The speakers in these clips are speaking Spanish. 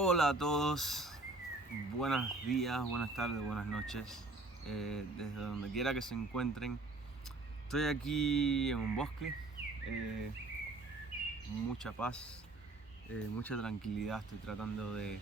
Hola a todos, buenos días, buenas tardes, buenas noches, desde donde quiera que se encuentren. Estoy aquí en un bosque, eh, mucha paz, mucha tranquilidad. Estoy tratando de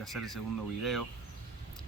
hacer el segundo video.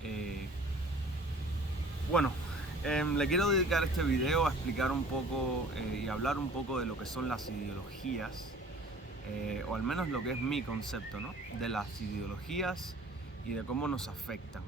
Eh, bueno, le quiero dedicar este video a explicar un poco y hablar un poco de lo que son las ideologías. O al menos lo que es mi concepto, ¿no? De las ideologías y de cómo nos afectan.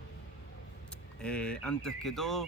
Antes que todo,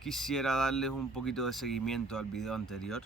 quisiera darles un poquito de seguimiento al video anterior.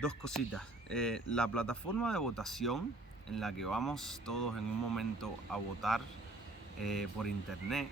Dos cositas. La plataforma de votación en la que vamos todos en un momento a votar por internet,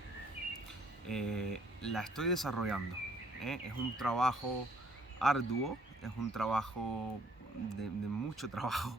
la estoy desarrollando. Es un trabajo arduo, es un trabajo de mucho trabajo.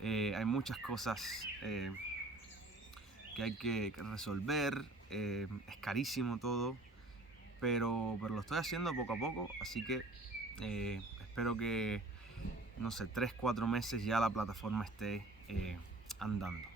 Hay muchas cosas que hay que resolver, es carísimo todo, pero lo estoy haciendo poco a poco, así que espero que, no sé, 3-4 meses ya la plataforma esté andando.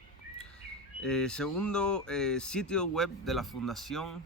Segundo, sitio web de la fundación,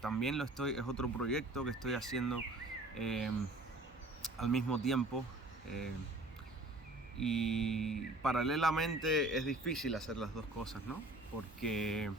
también es otro proyecto que estoy haciendo al mismo tiempo. Y paralelamente es difícil hacer las dos cosas, ¿no? Porque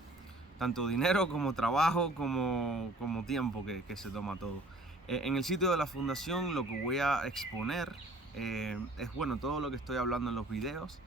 tanto dinero como trabajo como tiempo que se toma todo. En el sitio de la fundación lo que voy a exponer es bueno todo lo que estoy hablando en los videos,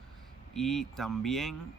y también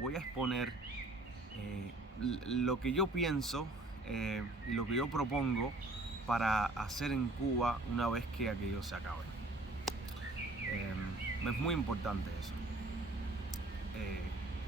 voy a exponer lo que yo pienso y lo que yo propongo para hacer en Cuba una vez que aquello se acabe. Es muy importante eso.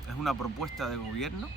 Es una propuesta de gobierno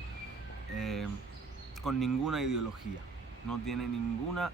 con ninguna ideología. No tiene ninguna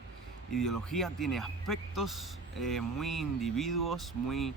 ideología, tiene aspectos muy individuos, muy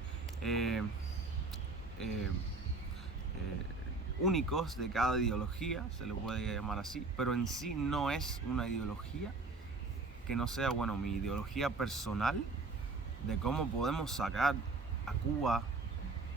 únicos de cada ideología, se lo puede llamar así, pero en sí no es una ideología que no sea, bueno, mi ideología personal de cómo podemos sacar a Cuba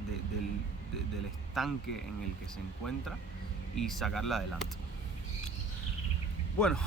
del estanque en el que se encuentra y sacarla adelante. Bueno,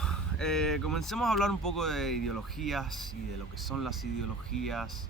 comencemos a hablar un poco de ideologías y de lo que son las ideologías.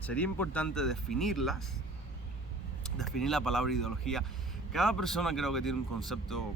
Sería importante definir la palabra ideología. Cada persona creo que tiene un concepto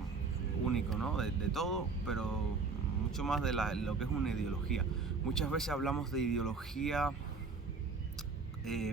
único, ¿no? de todo, pero mucho más de lo que es una ideología. Muchas veces hablamos de ideología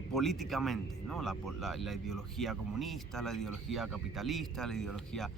políticamente, ¿no? La ideología comunista, la ideología capitalista, la ideología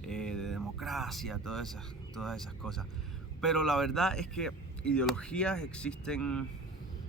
de democracia, todas esas cosas. Pero la verdad es que ideologías existen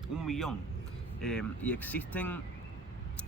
un millón, y existen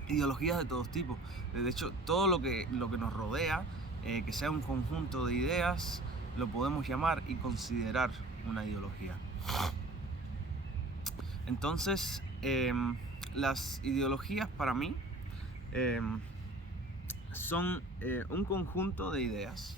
ideologías de todos tipos. De hecho, todo lo que nos rodea, que sea un conjunto de ideas, lo podemos llamar y considerar una ideología. Entonces, las ideologías para mí son un conjunto de ideas.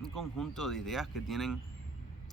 Un conjunto de ideas que tienen,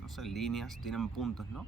no sé, líneas, tienen puntos, ¿no?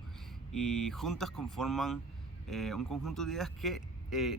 Y juntas conforman un conjunto de ideas que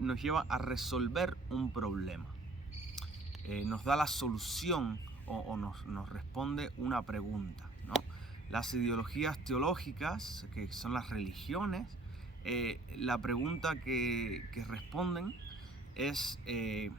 nos lleva a resolver un problema. Nos da la solución o nos responde una pregunta, ¿no? Las ideologías teológicas, que son las religiones, la pregunta que responden es ¿qué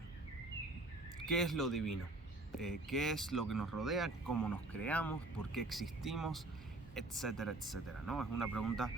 es lo divino? ¿Qué es lo que nos rodea? ¿Cómo nos creamos? ¿Por qué existimos? Etcétera, etcétera, ¿no? Es una pregunta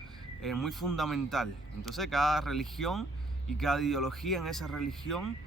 muy fundamental. Entonces cada religión y cada ideología en esa religión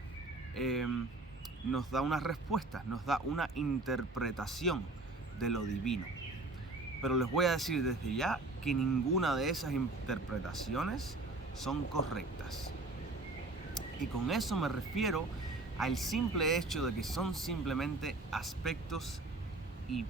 nos da una respuesta, nos da una interpretación de lo divino. Pero les voy a decir desde ya que ninguna de esas interpretaciones son correctas. Y con eso me refiero al simple hecho de que son simplemente aspectos y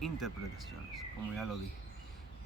interpretaciones, como ya lo dije.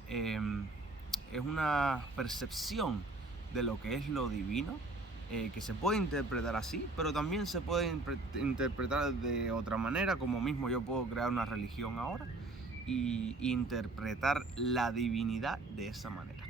Es una percepción de lo que es lo divino, que se puede interpretar así, pero también se puede interpretar de otra manera, como mismo yo puedo crear una religión ahora y interpretar la divinidad de esa manera.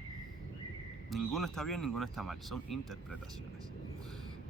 Ninguno está bien, ninguno está mal, son interpretaciones.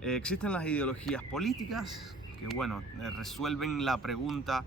Existen las ideologías políticas que, bueno, resuelven la pregunta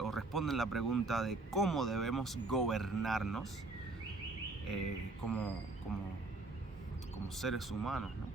o responden la pregunta de cómo debemos gobernarnos como seres humanos, ¿no?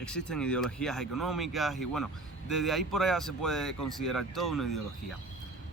Existen ideologías económicas y, bueno, desde ahí por allá se puede considerar toda una ideología.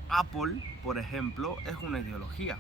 Apple, por ejemplo, es una ideología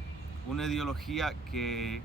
que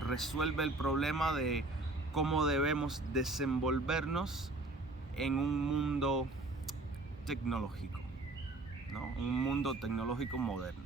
resuelve el problema de cómo debemos desenvolvernos en un mundo tecnológico, ¿no? Un mundo tecnológico moderno.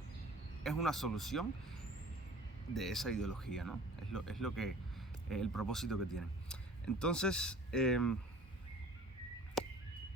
Es una solución de esa ideología, ¿no? Es lo que el propósito que tienen. Entonces,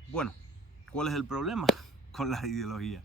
bueno, ¿cuál es el problema con las ideologías?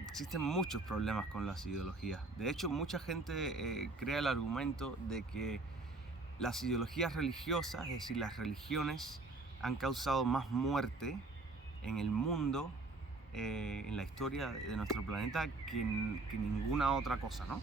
Existen muchos problemas con las ideologías. De hecho, mucha gente crea el argumento de que las ideologías religiosas, es decir, las religiones, han causado más muerte en el mundo, en la historia de nuestro planeta, que ninguna otra cosa, ¿no?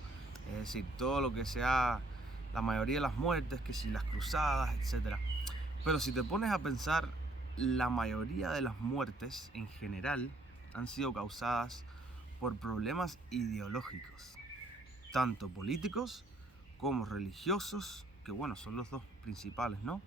Es decir, todo lo que sea, la mayoría de las muertes, que si las cruzadas, etc. Pero si te pones a pensar, la mayoría de las muertes en general han sido causadas por problemas ideológicos, tanto políticos como religiosos, que bueno, son los dos principales, ¿no?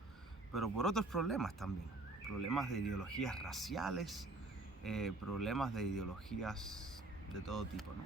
Pero por otros problemas también, problemas de ideologías raciales, problemas de ideologías de todo tipo, ¿no?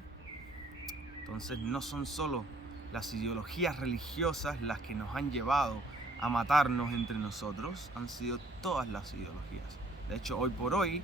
Entonces no son solo las ideologías religiosas las que nos han llevado a matarnos entre nosotros, han sido todas las ideologías. De hecho, hoy por hoy,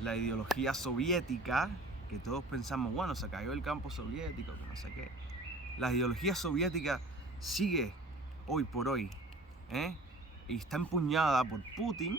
la ideología soviética, que todos pensamos, bueno, se cayó el campo soviético, que no sé qué. La ideología soviética sigue hoy por hoy, y está empuñada por Putin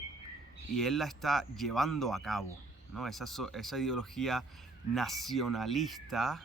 y él la está llevando a cabo, ¿no? Esa ideología nacionalista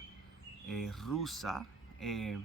rusa, él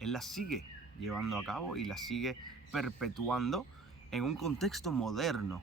la sigue llevando a cabo y la sigue perpetuando en un contexto moderno,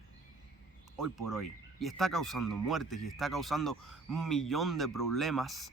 hoy por hoy. Y está causando muertes y está causando un millón de problemas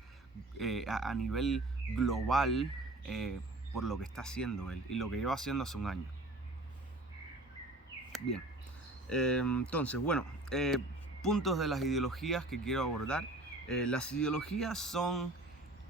a nivel global por lo que está haciendo él y lo que lleva haciendo hace un año. Bien, entonces, bueno, puntos de las ideologías que quiero abordar. Las ideologías son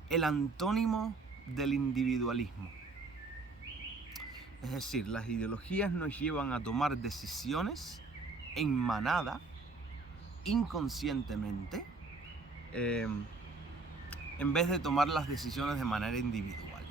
el antónimo del individualismo. Es decir, las ideologías nos llevan a tomar decisiones en manada, inconscientemente, en vez de tomar las decisiones de manera individual.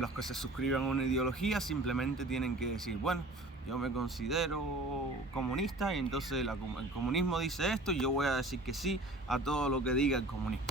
Los que se suscriben a una ideología simplemente tienen que decir, bueno, yo me considero comunista y entonces el comunismo dice esto y yo voy a decir que sí a todo lo que diga el comunismo.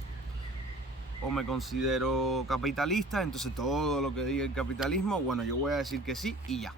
O me considero capitalista, entonces todo lo que diga el capitalismo, bueno, yo voy a decir que sí y ya.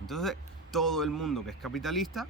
Entonces todo el mundo que es capitalista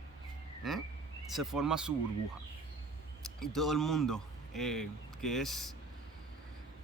se forma su burbuja. Y todo el mundo que es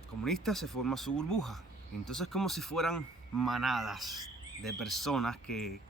comunista se forma su burbuja. Entonces es como si fueran manadas de personas que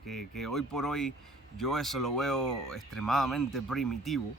hoy por hoy yo eso lo veo extremadamente primitivo,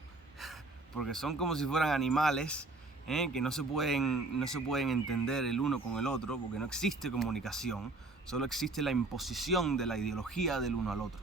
porque son como si fueran animales que no se pueden entender el uno con el otro, porque no existe comunicación, solo existe la imposición de la ideología del uno al otro.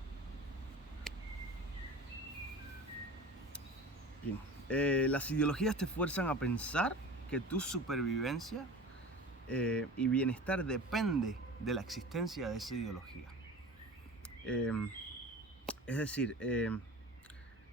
Bien. Las ideologías te fuerzan a pensar que tu supervivencia y bienestar depende de la existencia de esa ideología. Es decir,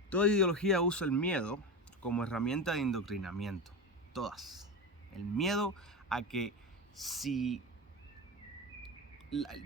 toda ideología usa el miedo como herramienta de indoctrinamiento. Todas. El miedo a que si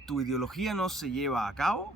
tu ideología no se lleva a cabo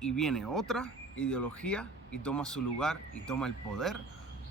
y viene otra ideología y toma su lugar y toma el poder,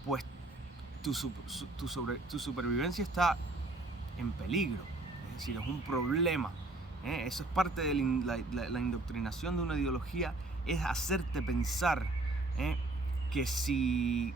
pues tu supervivencia está en peligro. Es decir, es un problema. Eso es parte de la indoctrinación de una ideología, es hacerte pensar que si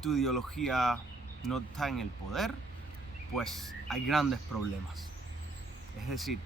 tu ideología no está en el poder, pues hay grandes problemas. Es decir,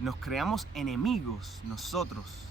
nos creamos enemigos nosotros,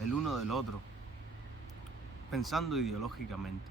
el uno del otro, pensando ideológicamente.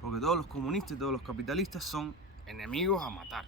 Porque todos los comunistas y todos los capitalistas son enemigos a matar.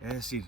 Es decir,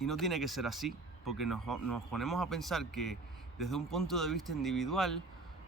Y no tiene que ser así, porque nos ponemos a pensar que desde un punto de vista individual,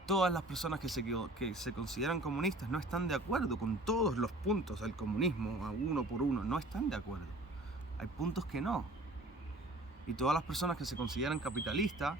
todas las personas que se consideran comunistas no están de acuerdo con todos los puntos del comunismo, a uno por uno, no están de acuerdo. Hay puntos que no. Y todas las personas que se consideran capitalistas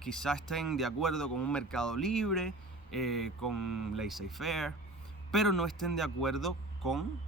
quizás estén de acuerdo con un mercado libre, con laissez-faire, pero no estén de acuerdo con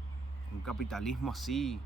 un capitalismo así,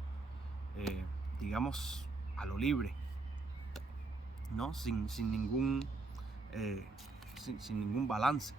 digamos, a lo libre, ¿no? Sin ningún balance.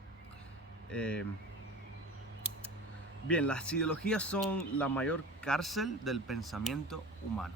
Bien, las ideologías son la mayor cárcel del pensamiento humano.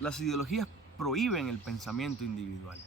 Las ideologías prohíben el pensamiento individual.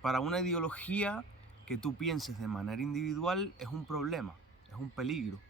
Para una ideología que tú pienses de manera individual es un problema, es un peligro.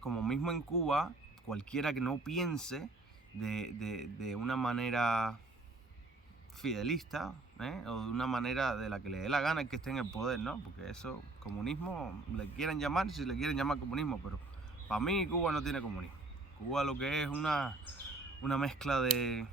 Como mismo en Cuba, cualquiera que no piense de una manera fidelista, o de una manera de la que le dé la gana el que esté en el poder, ¿no? Porque eso, comunismo, le quieren llamar, si le quieren llamar comunismo, pero para mí Cuba no tiene comunismo. Cuba lo que es una mezcla de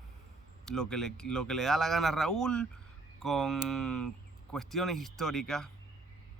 lo que le da la gana a Raúl con cuestiones históricas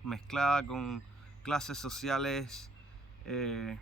mezcladas con clases sociales que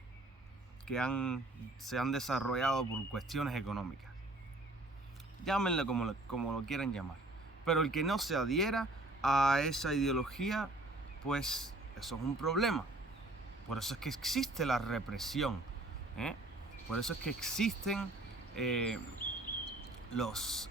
se han desarrollado por cuestiones económicas. Llámenle como lo quieran llamar. Pero el que no se adhiera a esa ideología, pues eso es un problema. Por eso es que existe la represión. Por eso es que existen los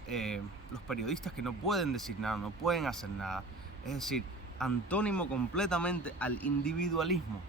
periodistas que no pueden decir nada, no pueden hacer nada. Es decir, antónimo completamente al individualismo.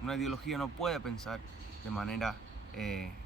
Una ideología no puede pensar de manera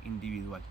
individual.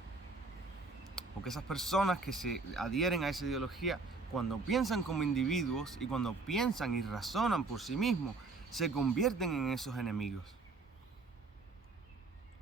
Porque esas personas que se adhieren a esa ideología, cuando piensan como individuos y cuando piensan y razonan por sí mismos, se convierten en esos enemigos.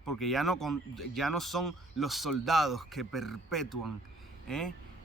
Porque ya no son los soldados que perpetúan,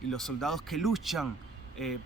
y los soldados que luchan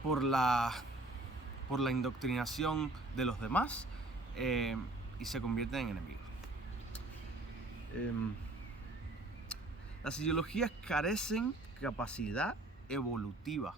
por la indoctrinación de los demás, y se convierten en enemigos. Las ideologías carecen capacidad evolutiva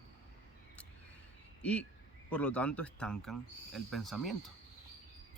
y por lo tanto estancan el pensamiento.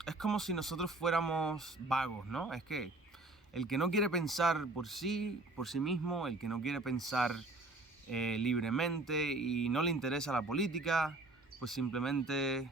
Es como si nosotros fuéramos vagos, ¿no? Es que el que no quiere pensar por sí mismo, el que no quiere pensar libremente y no le interesa la política, pues simplemente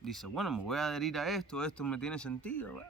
dice, bueno, me voy a adherir a esto me tiene sentido,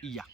y ya.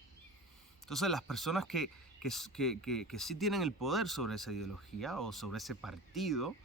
Entonces las personas que sí tienen el poder sobre esa ideología o sobre ese partido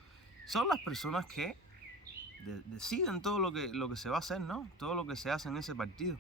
son las personas que deciden todo lo que se va a hacer, ¿no? Todo lo que se hace en ese partido.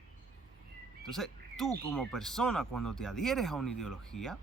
Entonces tú como persona, cuando te adhieres a una ideología,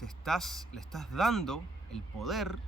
le estás dando el poder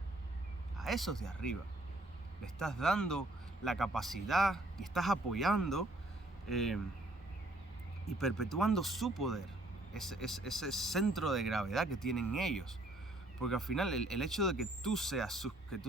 a esos de arriba. Le estás dando la capacidad y estás apoyando y perpetuando su poder, ese centro de gravedad que tienen ellos. Porque al final el hecho de que tú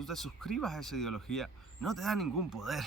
te suscribas a esa ideología no te da ningún poder.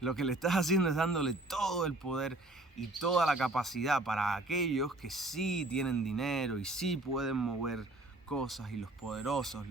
Lo que le estás haciendo es dándole todo el poder y toda la capacidad para aquellos que sí tienen dinero y sí pueden mover cosas, y los poderosos,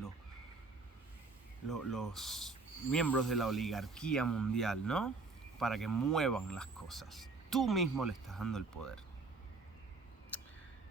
los miembros de la oligarquía mundial, ¿no? Para que muevan las cosas. Tú mismo le estás dando el poder.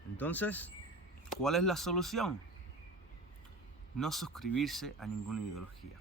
Entonces, ¿cuál es la solución? No suscribirse a ninguna ideología.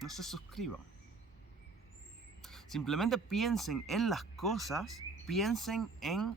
No se suscriban. Simplemente piensen en las cosas, piensen en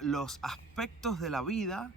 los aspectos de la vida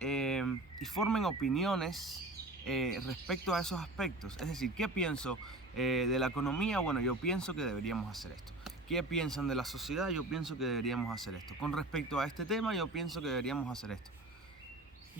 y formen opiniones respecto a esos aspectos. Es decir, ¿qué pienso de la economía? Bueno, yo pienso que deberíamos hacer esto. ¿Qué piensan de la sociedad? Yo pienso que deberíamos hacer esto. Con respecto a este tema, yo pienso que deberíamos hacer esto.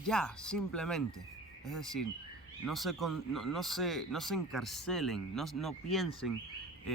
Ya, simplemente. Es decir, no se encarcelen, no piensen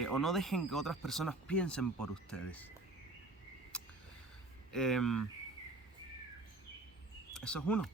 o no dejen que otras personas piensen por ustedes. Eso es uno.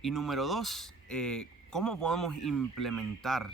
Y número dos, ¿cómo podemos implementar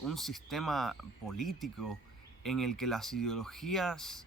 un sistema político en el que las ideologías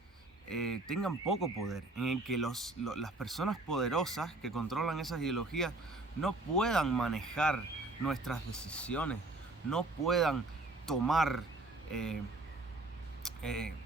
tengan poco poder, en el que las personas poderosas que controlan esas ideologías no puedan manejar nuestras decisiones, no puedan tomar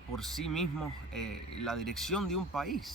por sí mismos la dirección de un país.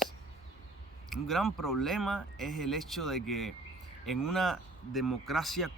Un gran problema es el hecho de que en una democracia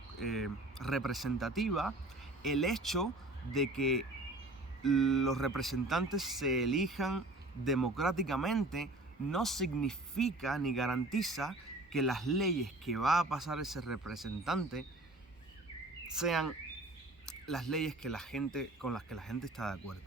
representativa, el hecho de que los representantes se elijan democráticamente no significa ni garantiza que las leyes que va a pasar ese representante sean las leyes con las que la gente está de acuerdo.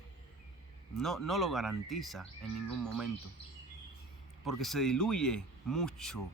No lo garantiza en ningún momento, porque se diluye mucho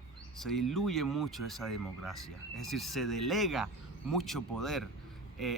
esa democracia. Es decir, se delega mucho poder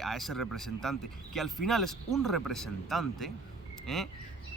a ese representante, que al final es un representante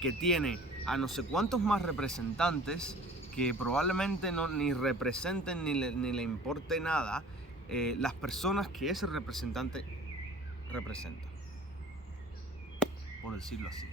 que tiene a no sé cuántos más representantes que probablemente ni representen ni le importe nada las personas que ese representante representa, por decirlo así.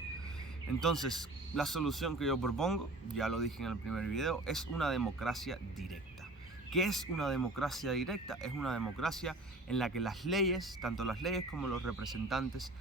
Entonces, la solución que yo propongo, ya lo dije en el primer video, es una democracia directa. ¿Qué es una democracia directa? Es una democracia en la que las leyes, tanto las leyes como los representantes,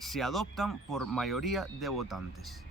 se adoptan por mayoría de votantes.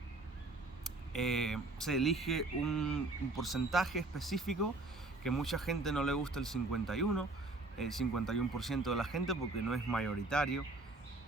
Se elige un porcentaje específico, que mucha gente no le gusta el 51% de la gente porque no es mayoritario.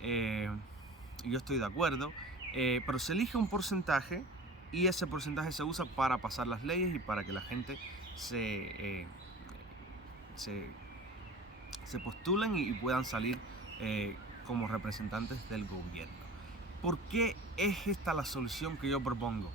Yo estoy de acuerdo, pero se elige un porcentaje y ese porcentaje se usa para pasar las leyes y para que la gente se postulen y puedan salir como representantes del gobierno. ¿Por qué es esta la solución que yo propongo?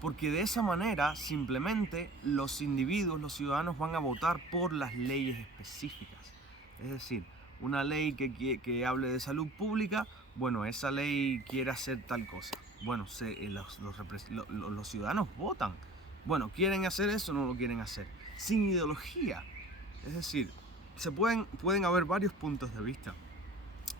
Porque de esa manera simplemente los individuos, los ciudadanos van a votar por las leyes específicas. Es decir, una ley que hable de salud pública, bueno, esa ley quiere hacer tal cosa. Bueno, los ciudadanos votan. Bueno, ¿quieren hacer eso o no lo quieren hacer? Sin ideología. Es decir, pueden haber varios puntos de vista,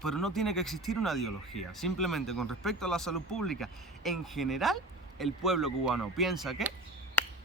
pero no tiene que existir una ideología. Simplemente con respecto a la salud pública, en general, el pueblo cubano piensa que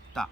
está.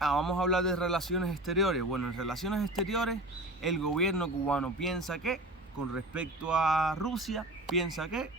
Vamos a hablar de relaciones exteriores. Bueno, en relaciones exteriores, el gobierno cubano piensa que, con respecto a Rusia, piensa que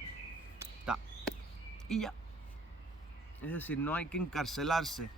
está. Y ya. Es decir, no hay que encarcelarse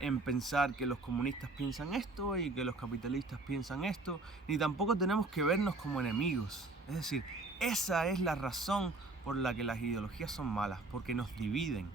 en pensar que los comunistas piensan esto y que los capitalistas piensan esto, ni tampoco tenemos que vernos como enemigos. Es decir, esa es la razón por la que las ideologías son malas, porque nos dividen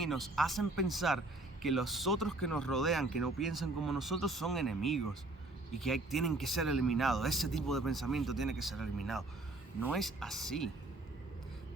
y nos hacen pensar que los otros que nos rodean, que no piensan como nosotros, son enemigos y que tienen que ser eliminados. Ese tipo de pensamiento tiene que ser eliminado. No es así.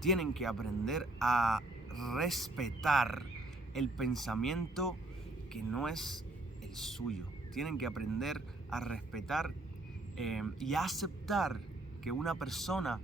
Tienen que aprender a respetar el pensamiento que no es el suyo. Tienen que aprender a respetar y a aceptar que una persona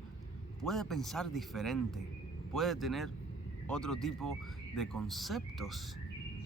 puede pensar diferente, puede tener otro tipo de conceptos.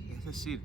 Es decir,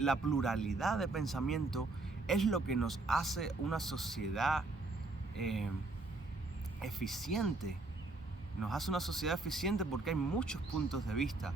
la pluralidad de pensamiento es lo que nos hace una sociedad eficiente. Nos hace una sociedad eficiente porque hay muchos puntos de vista.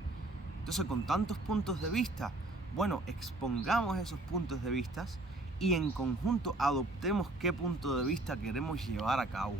Entonces, con tantos puntos de vista, bueno, expongamos esos puntos de vista y en conjunto adoptemos qué punto de vista queremos llevar a cabo.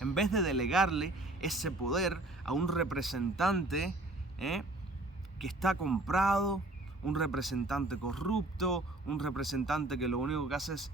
En vez de delegarle ese poder a un representante que está comprado, un representante corrupto, un representante que lo único que hace es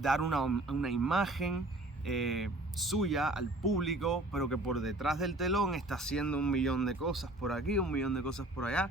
dar una imagen suya al público, pero que por detrás del telón está haciendo 1.000.000 de cosas por aquí, 1.000.000 de cosas por allá,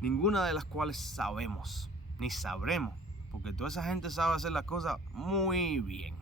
ninguna de las cuales sabemos, ni sabremos, porque toda esa gente sabe hacer las cosas muy bien,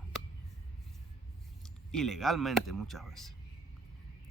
ilegalmente muchas veces.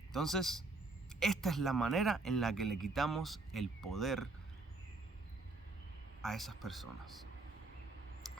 Entonces, esta es la manera en la que le quitamos el poder a esas personas.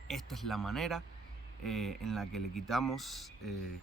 Esta es la manera en la que le quitamos, en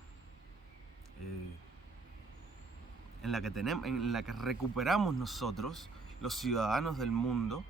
la que recuperamos nosotros, los ciudadanos del mundo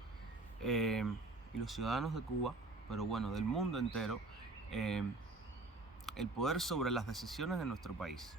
y los ciudadanos de Cuba, pero bueno, del mundo entero, el poder sobre las decisiones de nuestro país,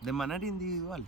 de manera individual.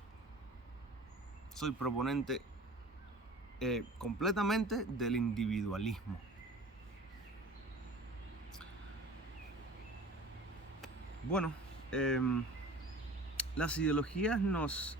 soy proponente completamente del individualismo. Bueno, las ideologías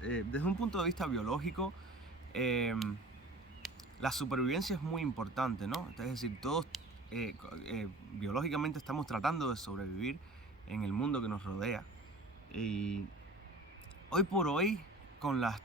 desde un punto de vista biológico, la supervivencia es muy importante, ¿no? Es decir, todos biológicamente estamos tratando de sobrevivir en el mundo que nos rodea. Y hoy por hoy, con la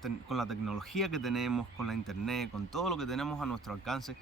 tecnología que tenemos, con la internet, con todo lo que tenemos a nuestro alcance,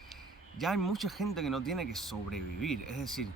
ya hay mucha gente que no tiene que sobrevivir. Es decir,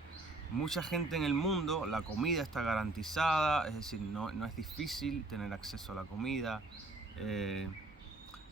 mucha gente en el mundo, la comida está garantizada, es decir, no es difícil tener acceso a la comida,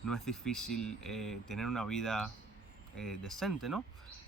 no es difícil tener una vida decente, ¿no?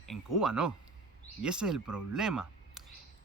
En Cuba no. Y ese es el problema.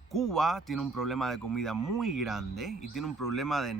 Cuba tiene un problema de comida muy grande y tiene un problema de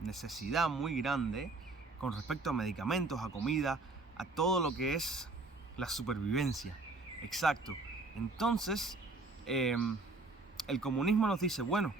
necesidad muy grande con respecto a medicamentos, a comida, a todo lo que es la supervivencia. Exacto. Entonces, el comunismo nos dice, bueno,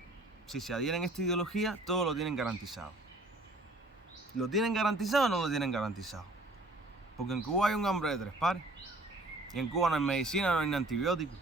si se adhieren a esta ideología, todo lo tienen garantizado. ¿Lo tienen garantizado o no lo tienen garantizado? Porque en Cuba hay un hambre de 3 pares. Y en Cuba no hay medicina, no hay antibióticos.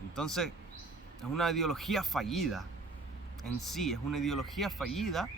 Entonces, es una ideología fallida. En sí, es una ideología fallida.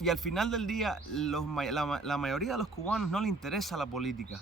Y al final del día, la mayoría de los cubanos no le interesa la política.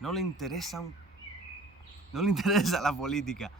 No le interesa la política.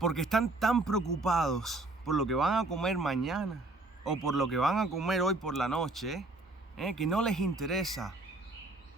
Porque están tan preocupados por lo que van a comer mañana o por lo que van a comer hoy por la noche, que no les interesa.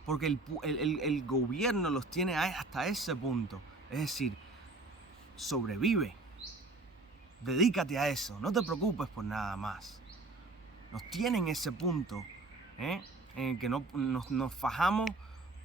Porque el gobierno los tiene hasta ese punto. Es decir, sobrevive. Dedícate a eso. No te preocupes por nada más. Nos tienen ese punto en el que nos fajamos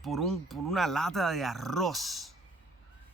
por una lata de arroz.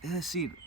Es decir,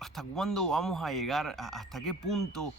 ¿hasta cuándo vamos a llegar? ¿Hasta qué punto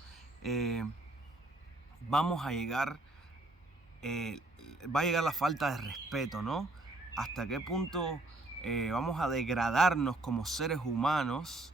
vamos a llegar? Va a llegar la falta de respeto, ¿no? ¿Hasta qué punto vamos a degradarnos como seres humanos?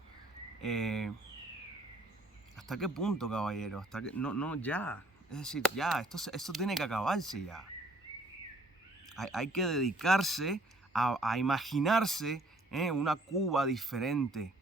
¿Hasta qué punto, caballero? ¿Hasta qué? No, ya. Es decir, ya, esto tiene que acabarse ya. Hay que dedicarse a imaginarse una Cuba diferente.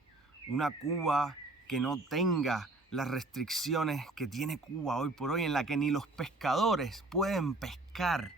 Una Cuba que no tenga las restricciones que tiene Cuba hoy por hoy, en la que ni los pescadores pueden pescar.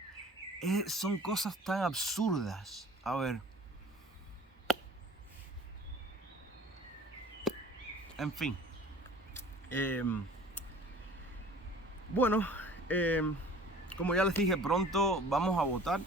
Son cosas tan absurdas. A ver. En fin. Bueno, como ya les dije, pronto vamos a votar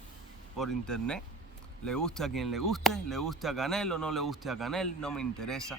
por internet. Le guste a quien le guste a Canel o no le guste a Canel, no me interesa.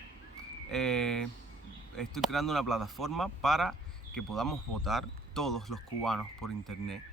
Estoy creando una plataforma para que podamos votar todos los cubanos por internet.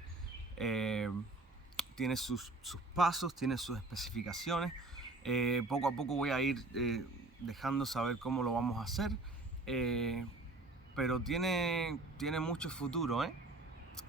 Tiene sus pasos, tiene sus especificaciones. Poco a poco voy a ir dejando saber cómo lo vamos a hacer. Pero tiene mucho futuro,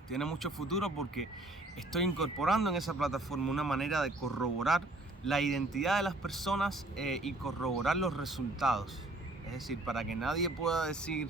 Tiene mucho futuro porque estoy incorporando en esa plataforma una manera de corroborar la identidad de las personas y corroborar los resultados. Es decir, para que nadie pueda decir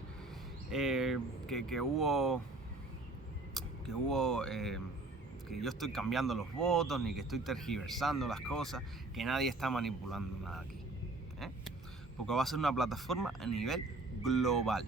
que yo estoy cambiando los votos, ni que estoy tergiversando las cosas, que nadie está manipulando nada aquí. Porque va a ser una plataforma a nivel global.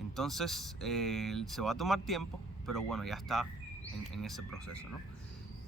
Entonces se va a tomar tiempo, pero bueno, ya está en ese proceso, ¿no?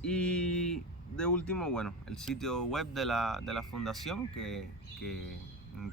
Y de último, bueno, el sitio web de la fundación en que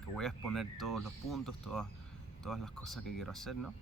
voy a exponer todos los puntos, todas las cosas que quiero hacer, ¿no?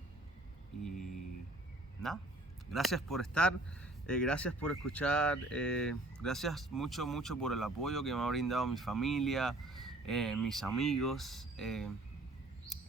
Y nada, gracias por estar, gracias por escuchar, gracias mucho por el apoyo que me ha brindado mi familia, mis amigos,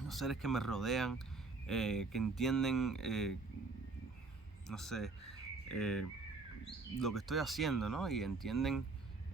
los seres que me rodean, que entienden, no sé, lo que estoy haciendo, ¿no? Y entienden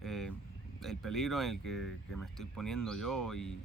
el peligro en el que me estoy poniendo yo y,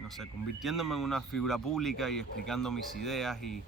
no sé, convirtiéndome en una figura pública y explicando mis ideas y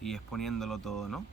exponiéndolo todo, ¿no?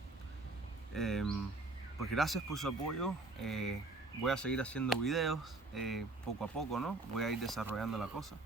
Pues gracias por su apoyo. Voy a seguir haciendo videos poco a poco, ¿no? Voy a ir desarrollando la cosa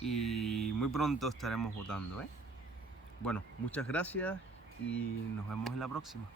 y muy pronto estaremos votando, Bueno, muchas gracias y nos vemos en la próxima.